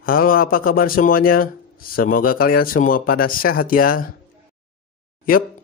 Halo, apa kabar semuanya? Semoga kalian semua pada sehat ya. Yup,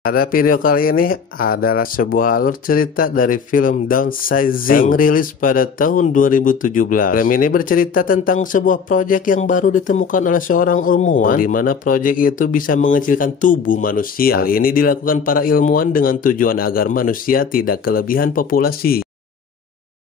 pada video kali ini adalah sebuah alur cerita dari film Downsizing yang rilis pada tahun 2017. Film ini bercerita tentang sebuah proyek yang baru ditemukan oleh seorang ilmuwan, di mana proyek itu bisa mengecilkan tubuh manusia. Hal ini dilakukan para ilmuwan dengan tujuan agar manusia tidak kelebihan populasi.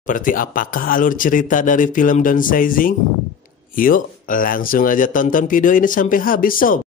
Seperti apakah alur cerita dari film Downsizing? Yuk, langsung aja tonton video ini sampai habis sob.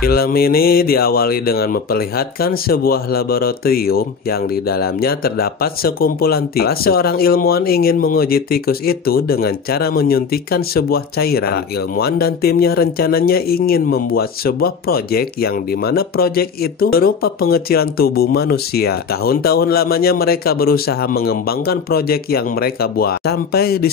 Film ini diawali dengan memperlihatkan sebuah laboratorium yang di dalamnya terdapat sekumpulan tikus. Seorang ilmuwan ingin menguji tikus itu dengan cara menyuntikkan sebuah cairan. Ilmuwan dan timnya rencananya ingin membuat sebuah proyek yang dimana proyek itu berupa pengecilan tubuh manusia. Tahun-tahun lamanya mereka berusaha mengembangkan proyek yang mereka buat. Sampai di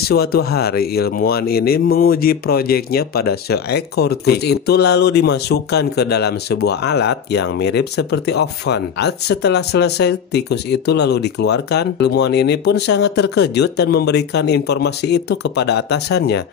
suatu hari ilmuwan ini menguji proyeknya pada seekor tikus. Itu lalu dimasukkan ke dalam sebuah alat yang mirip seperti oven. Setelah selesai, tikus itu lalu dikeluarkan. Ilmuwan ini pun sangat terkejut dan memberikan informasi itu kepada atasannya.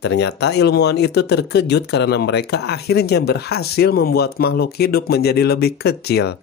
Ternyata ilmuwan itu terkejut karena mereka akhirnya berhasil membuat makhluk hidup menjadi lebih kecil.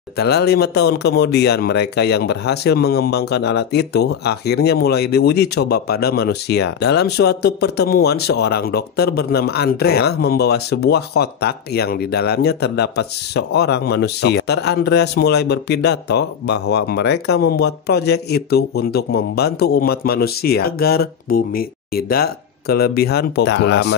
Setelah 5 tahun kemudian, mereka yang berhasil mengembangkan alat itu akhirnya mulai diuji coba pada manusia. Dalam suatu pertemuan, seorang dokter bernama Andreas membawa sebuah kotak yang di dalamnya terdapat seorang manusia. Dokter Andreas mulai berpidato bahwa mereka membuat proyek itu untuk membantu umat manusia agar bumi tidak kelebihan populasi. Tak lama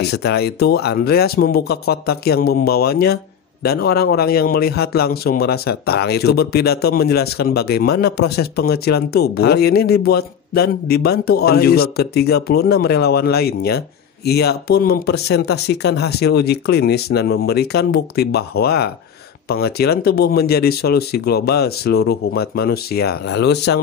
setelah itu, Andreas membuka kotak yang membawanya, dan orang-orang yang melihat langsung merasa takjub. Orang itu berpidato menjelaskan bagaimana proses pengecilan tubuh. Hal ini dibuat dan dibantu oleh juga ke-36 relawan lainnya. Ia pun mempresentasikan hasil uji klinis dan memberikan bukti bahwa pengecilan tubuh menjadi solusi global seluruh umat manusia. Lalu sang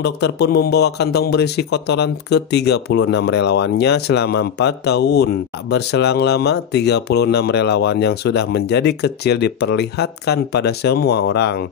dokter pun membawa kantong berisi kotoran ke-36 relawannya selama 4 tahun. Tak berselang lama, 36 relawan yang sudah menjadi kecil diperlihatkan pada semua orang.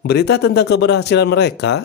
Berita tentang keberhasilan mereka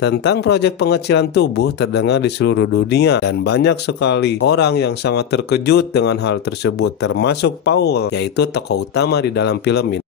tentang proyek pengecilan tubuh terdengar di seluruh dunia, dan banyak sekali orang yang sangat terkejut dengan hal tersebut, termasuk Paul, yaitu tokoh utama di dalam film ini.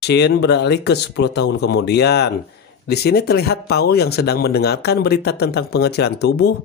Scene beralih ke 10 tahun kemudian. Di sini terlihat Paul yang sedang mendengarkan berita tentang pengecilan tubuh.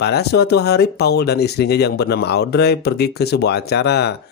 Pada suatu hari, Paul dan istrinya yang bernama Audrey pergi ke sebuah acara.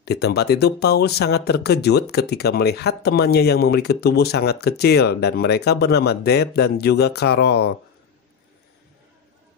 Di tempat itu, Paul sangat terkejut ketika melihat temannya yang memiliki tubuh sangat kecil, dan mereka bernama Deb dan juga Carol.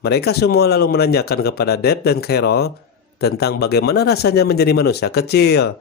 Mereka semua lalu menanyakan kepada Deb dan Carol tentang bagaimana rasanya menjadi manusia kecil.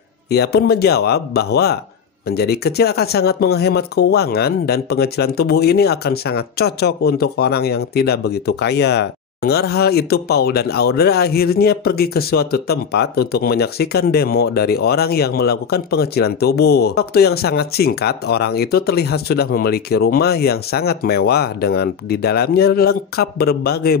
Ia pun menjawab bahwa menjadi kecil akan sangat menghemat keuangan dan pengecilan tubuh ini akan sangat cocok untuk orang yang tidak begitu kaya. Dengar hal itu, Paul dan Audrey akhirnya pergi ke suatu tempat untuk menyaksikan demo dari orang yang melakukan pengecilan tubuh. Waktu yang sangat singkat, orang itu terlihat sudah memiliki rumah yang sangat mewah dengan di dalamnya lengkap berbagai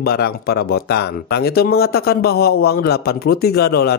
barang perabotan. Orang itu mengatakan bahwa uang $83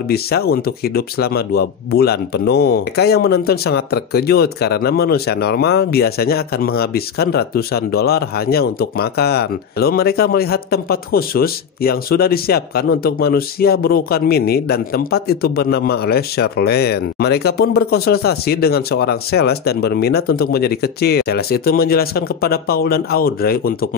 bisa untuk hidup selama 2 bulan penuh. Mereka yang menonton sangat terkejut karena manusia normal biasanya akan menghabiskan ratusan dolar hanya untuk makan. Lalu mereka melihat tempat khusus yang sudah disiapkan untuk manusia berukuran mini, dan tempat itu bernama Leisureland. Mereka pun berkonsultasi dengan seorang sales dan berminat untuk menjadi kecil. Sales itu menjelaskan kepada Paul dan Audrey untuk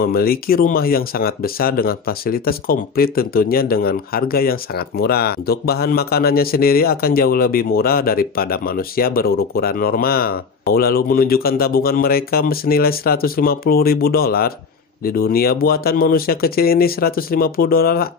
memiliki rumah yang sangat besar dengan fasilitas komplit, tentunya dengan harga yang sangat murah. Untuk bahan makanannya sendiri akan jauh lebih murah daripada manusia berukuran normal. Paul lalu menunjukkan tabungan mereka senilai $150.000. Di dunia buatan manusia kecil ini, $150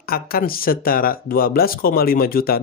akan setara $12,5 juta.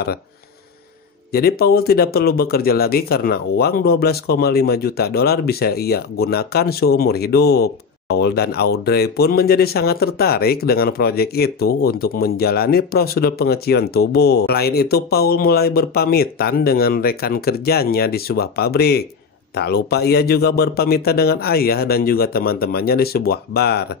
Jadi Paul tidak perlu bekerja lagi karena uang $12,5 juta bisa ia gunakan seumur hidup. Paul dan Audrey pun menjadi sangat tertarik dengan proyek itu untuk menjalani prosedur pengecilan tubuh. Selain itu, Paul mulai berpamitan dengan rekan kerjanya di sebuah pabrik. Tak lupa ia juga berpamitan dengan ayah dan juga teman-temannya di sebuah bar.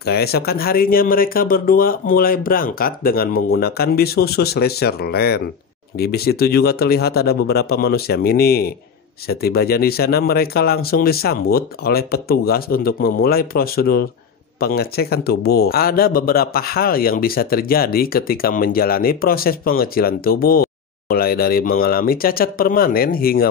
Keesokan harinya mereka berdua mulai berangkat dengan menggunakan bis khusus Leisureland. Di bis itu juga terlihat ada beberapa manusia mini. Setibanya di sana mereka langsung disambut oleh petugas untuk memulai prosedur pengecekan tubuh. Ada beberapa hal yang bisa terjadi ketika menjalani proses pengecilan tubuh, mulai dari mengalami cacat permanen hingga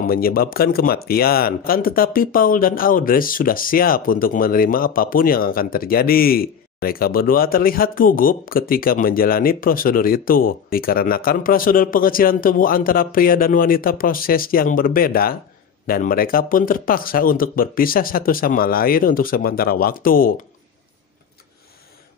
menyebabkan kematian. Akan tetapi Paul dan Audrey sudah siap untuk menerima apapun yang akan terjadi. Mereka berdua terlihat gugup ketika menjalani prosedur itu. Dikarenakan prosedur pengecilan tubuh antara pria dan wanita proses yang berbeda, dan mereka pun terpaksa untuk berpisah satu sama lain untuk sementara waktu.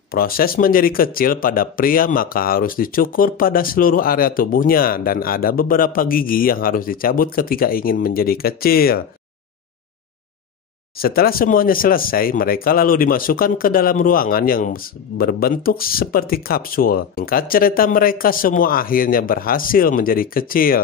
Proses menjadi kecil pada pria maka harus dicukur pada seluruh area tubuhnya, dan ada beberapa gigi yang harus dicabut ketika ingin menjadi kecil. Setelah semuanya selesai, mereka lalu dimasukkan ke dalam ruangan yang berbentuk seperti kapsul. Singkat cerita, mereka semua akhirnya berhasil menjadi kecil.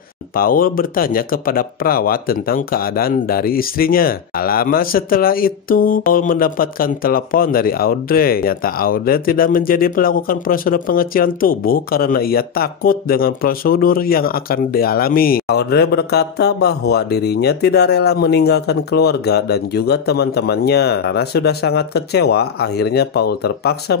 Paul bertanya kepada perawat tentang keadaan dari istrinya. Tak lama setelah itu, Paul mendapatkan telepon dari Audrey. Ternyata Audrey tidak menjadi melakukan prosedur pengecilan tubuh karena ia takut dengan prosedur yang akan dialami. Audrey berkata bahwa dirinya tidak rela meninggalkan keluarga dan juga teman-temannya. Karena sudah sangat kecewa, akhirnya Paul terpaksa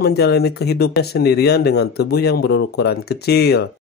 menjalani kehidupannya sendirian dengan tubuh yang berukuran kecil.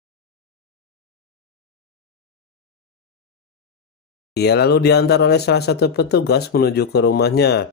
Ia lalu diantar oleh salah satu petugas menuju ke rumahnya.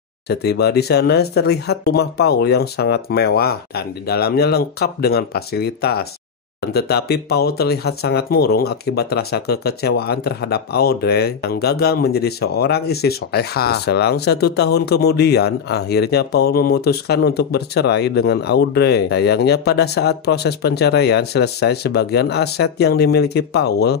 Setiba di sana terlihat rumah Paul yang sangat mewah dan di dalamnya lengkap dengan fasilitas. Tetapi Paul terlihat sangat murung akibat rasa kekecewaan terhadap Audrey yang gagal menjadi seorang istri soleha. Selang 1 tahun kemudian, akhirnya Paul memutuskan untuk bercerai dengan Audrey. Sayangnya pada saat proses penceraian selesai, sebagian aset yang dimiliki Paul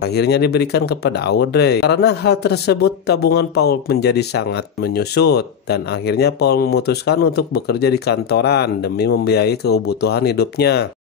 akhirnya diberikan kepada Audrey. Karena hal tersebut, tabungan Paul menjadi sangat menyusut dan akhirnya Paul memutuskan untuk bekerja di kantoran demi membiayai kebutuhan hidupnya.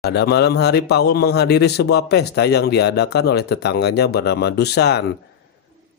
Pada malam hari, Paul menghadiri sebuah pesta yang diadakan oleh tetangganya bernama Dusan.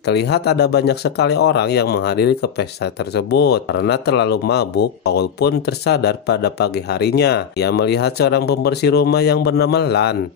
Terlihat ada banyak sekali orang yang menghadiri ke pesta tersebut. Karena terlalu mabuk, Paul pun tersadar pada pagi harinya. Ia melihat seorang pembersih rumah yang bernama Lan.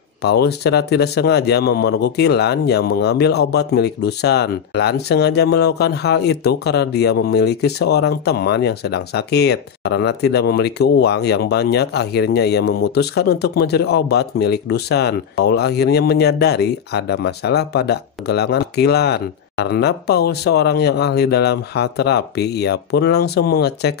Paul secara tidak sengaja memergoki Lan yang mengambil obat milik Dusan. Lan sengaja melakukan hal itu karena dia memiliki seorang teman yang sedang sakit. Karena tidak memiliki uang yang banyak, akhirnya ia memutuskan untuk mencuri obat milik Dusan. Paul akhirnya menyadari ada masalah pada pergelangan kaki Lan. Karena Paul seorang yang ahli dalam hal terapi, ia pun langsung mengecek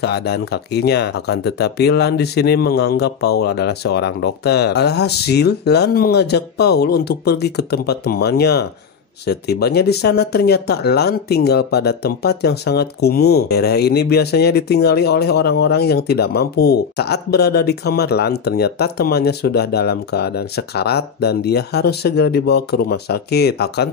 keadaan kakinya. Akan tetapi Lan di sini menganggap Paul adalah seorang dokter. Alhasil, Lan mengajak Paul untuk pergi ke tempat temannya. Setibanya di sana ternyata Lan tinggal pada tempat yang sangat kumuh. Daerah ini biasanya ditinggali oleh orang-orang yang tidak mampu. Saat berada di kamar Lan, ternyata temannya sudah dalam keadaan sekarat dan dia harus segera dibawa ke rumah sakit. Akan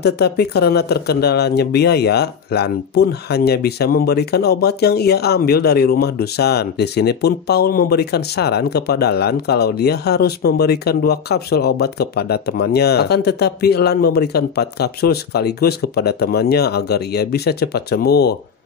tetapi karena terkendalanya biaya, Lan pun hanya bisa memberikan obat yang ia ambil dari rumah Dusan. Di sini pun Paul memberikan saran kepada Lan kalau dia harus memberikan 2 kapsul obat kepada temannya. Akan tetapi Lan memberikan 4 kapsul sekaligus kepada temannya agar ia bisa cepat sembuh.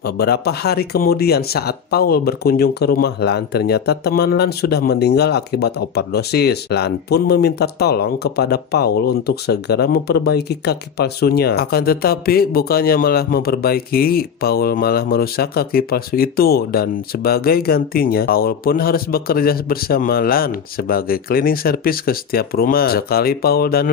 Beberapa hari kemudian saat Paul berkunjung ke rumah Lan, ternyata teman Lan sudah meninggal akibat overdosis. Lan pun meminta tolong kepada Paul untuk segera memperbaiki kaki palsunya. Akan tetapi bukannya malah memperbaiki, Paul malah merusak kaki palsu itu, dan sebagai gantinya Paul pun harus bekerja bersama Lan sebagai cleaning service ke setiap rumah. Sekali Paul dan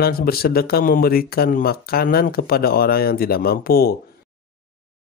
Lan bersedekah memberikan makanan kepada orang yang tidak mampu.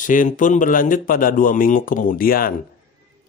Scene pun berlanjut pada 2 minggu kemudian.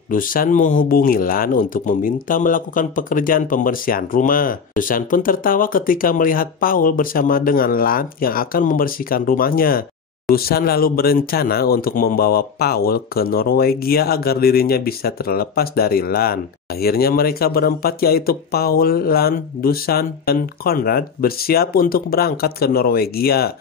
Dusan menghubungi Lan untuk meminta melakukan pekerjaan pembersihan rumah. Dusan pun tertawa ketika melihat Paul bersama dengan Lan yang akan membersihkan rumahnya. Dusan lalu berencana untuk membawa Paul ke Norwegia agar dirinya bisa terlepas dari Lan. Akhirnya mereka berempat, yaitu Paul, Lan, Dusan, dan Konrad, bersiap untuk berangkat ke Norwegia.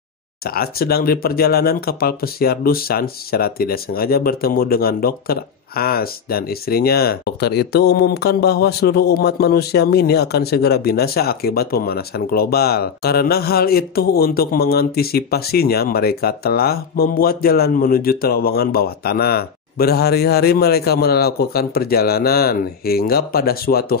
Saat sedang di perjalanan, kapal pesiar Dusan secara tidak sengaja bertemu dengan Dr. As dan istrinya. Dokter itu umumkan bahwa seluruh umat manusia mini akan segera binasa akibat pemanasan global. Karena hal itu, untuk mengantisipasinya, mereka telah membuat jalan menuju terowongan bawah tanah. Berhari-hari mereka melakukan perjalanan, hingga pada suatu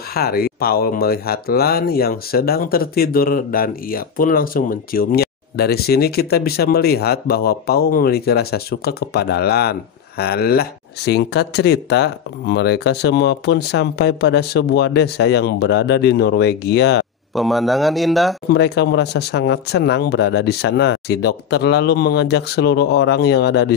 hari Paul melihat Lan yang sedang tertidur dan ia pun langsung menciumnya. Dari sini kita bisa melihat bahwa Paul memiliki rasa suka kepada Lan. Alah, singkat cerita, mereka semua pun sampai pada sebuah desa yang berada di Norwegia. Pemandangan indah, mereka merasa sangat senang berada di sana. Si dokter lalu mengajak seluruh orang yang ada di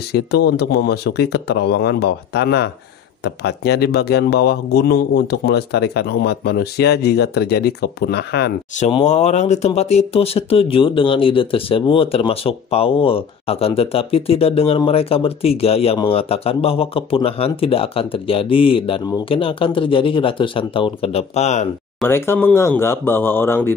situ untuk memasuki ke terowongan bawah tanah, tepatnya di bagian bawah gunung, untuk melestarikan umat manusia jika terjadi kepunahan. Semua orang di tempat itu setuju dengan ide tersebut, termasuk Paul. Akan tetapi tidak dengan mereka bertiga yang mengatakan bahwa kepunahan tidak akan terjadi dan mungkin akan terjadi ratusan tahun ke depan. Mereka menganggap bahwa orang di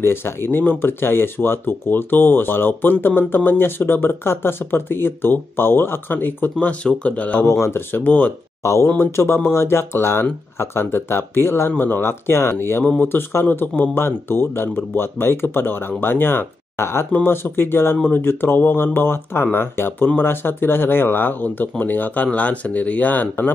desa ini mempercayai suatu kultus. Walaupun teman-temannya sudah berkata seperti itu, Paul akan ikut masuk ke dalam terowongan tersebut. Paul mencoba mengajak Lan, akan tetapi Lan menolaknya. Ia memutuskan untuk membantu dan berbuat baik kepada orang banyak. Saat memasuki jalan menuju terowongan bawah tanah, ia pun merasa tidak rela untuk meninggalkan Lan sendirian, karena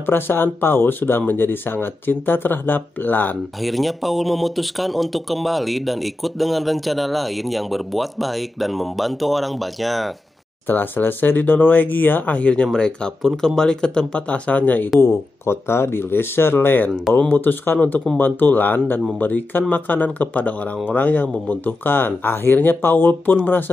perasaan Paul sudah menjadi sangat cinta terhadap Lan. Akhirnya Paul memutuskan untuk kembali dan ikut dengan rencana lain yang berbuat baik dan membantu orang banyak. Setelah selesai di Norwegia, akhirnya mereka pun kembali ke tempat asalnya, itu kota di Leisure-Land. Paul memutuskan untuk membantu Lan dan memberikan makanan kepada orang-orang yang membutuhkan. Akhirnya Paul pun merasa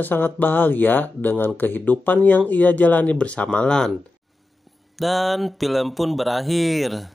sangat bahagia dengan kehidupan yang ia jalani bersama Lan. Dan film pun berakhir.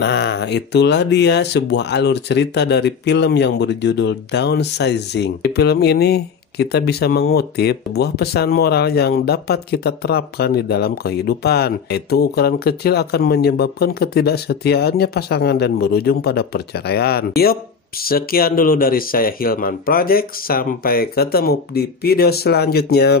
Nah, itulah dia sebuah alur cerita dari film yang berjudul Downsizing. Di film ini kita bisa mengutip sebuah pesan moral yang dapat kita terapkan di dalam kehidupan, yaitu ukuran kecil akan menyebabkan ketidaksetiaannya pasangan dan berujung pada perceraian. Yup, sekian dulu dari saya, Hilman Project. Sampai ketemu di video selanjutnya.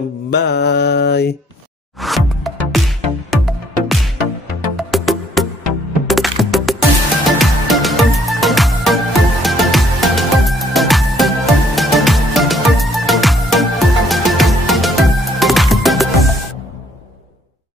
Bye.